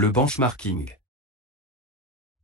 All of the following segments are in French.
Le benchmarking.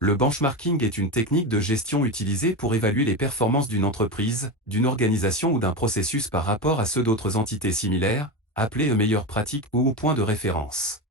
Le benchmarking est une technique de gestion utilisée pour évaluer les performances d'une entreprise, d'une organisation ou d'un processus par rapport à ceux d'autres entités similaires, appelées meilleures pratiques ou points de référence.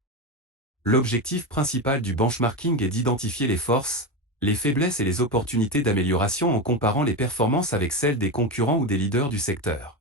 L'objectif principal du benchmarking est d'identifier les forces, les faiblesses et les opportunités d'amélioration en comparant les performances avec celles des concurrents ou des leaders du secteur.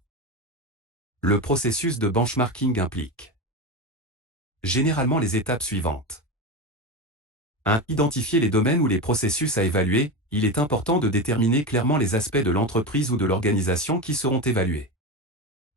Le processus de benchmarking implique généralement les étapes suivantes. 1. Identifier les domaines ou les processus à évaluer. Il est important de déterminer clairement les aspects de l'entreprise ou de l'organisation qui seront évalués.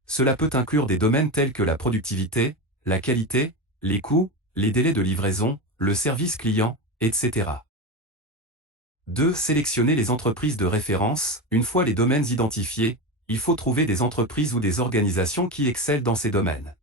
Cela peut inclure des domaines tels que la productivité, la qualité, les coûts, les délais de livraison, le service client, etc. 2. Sélectionner les entreprises de référence. Une fois les domaines identifiés, il faut trouver des entreprises ou des organisations qui excellent dans ces domaines.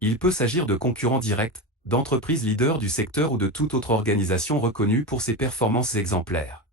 Il peut s'agir de concurrents directs, d'entreprises leaders du secteur ou de toute autre organisation reconnue pour ses performances exemplaires.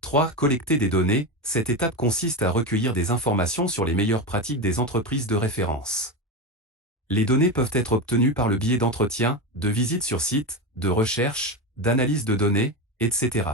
3. Collecter des données. Cette étape consiste à recueillir des informations sur les meilleures pratiques des entreprises de référence. Les données peuvent être obtenues par le biais d'entretiens, de visites sur site, de recherches, d'analyses de données, etc.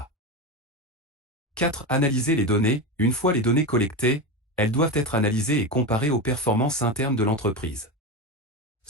4. Analyser les données. Une fois les données collectées, elles doivent être analysées et comparées aux performances internes de l'entreprise.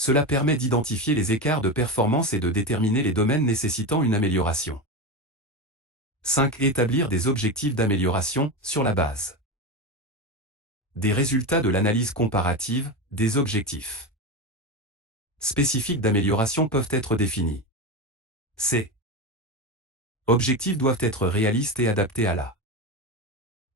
Cela permet d'identifier les écarts de performance et de déterminer les domaines nécessitant une amélioration. 5. Établir des objectifs d'amélioration, sur la base des résultats de l'analyse comparative, des objectifs spécifiques d'amélioration peuvent être définis. Ces objectifs doivent être réalistes et adaptés à la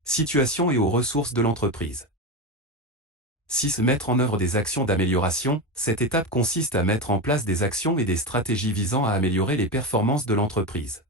situation et aux ressources de l'entreprise. 6. Mettre en œuvre des actions d'amélioration. Cette étape consiste à mettre en place des actions et des stratégies visant à améliorer les performances de l'entreprise.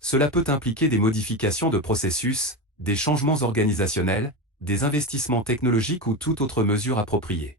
Cela peut impliquer des modifications de processus, des changements organisationnels, des investissements technologiques ou toute autre mesure appropriée.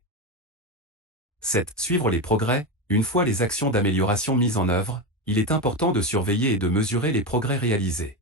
7. Suivre les progrès. Une fois les actions d'amélioration mises en œuvre, il est important de surveiller et de mesurer les progrès réalisés.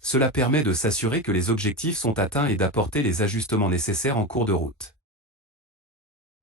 Cela permet de s'assurer que les objectifs sont atteints et d'apporter les ajustements nécessaires en cours de route.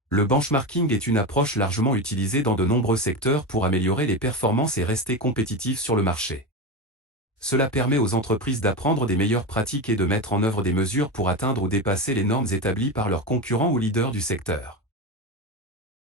Le benchmarking est une approche largement utilisée dans de nombreux secteurs pour améliorer les performances et rester compétitifs sur le marché. Cela permet aux entreprises d'apprendre des meilleures pratiques et de mettre en œuvre des mesures pour atteindre ou dépasser les normes établies par leurs concurrents ou leaders du secteur.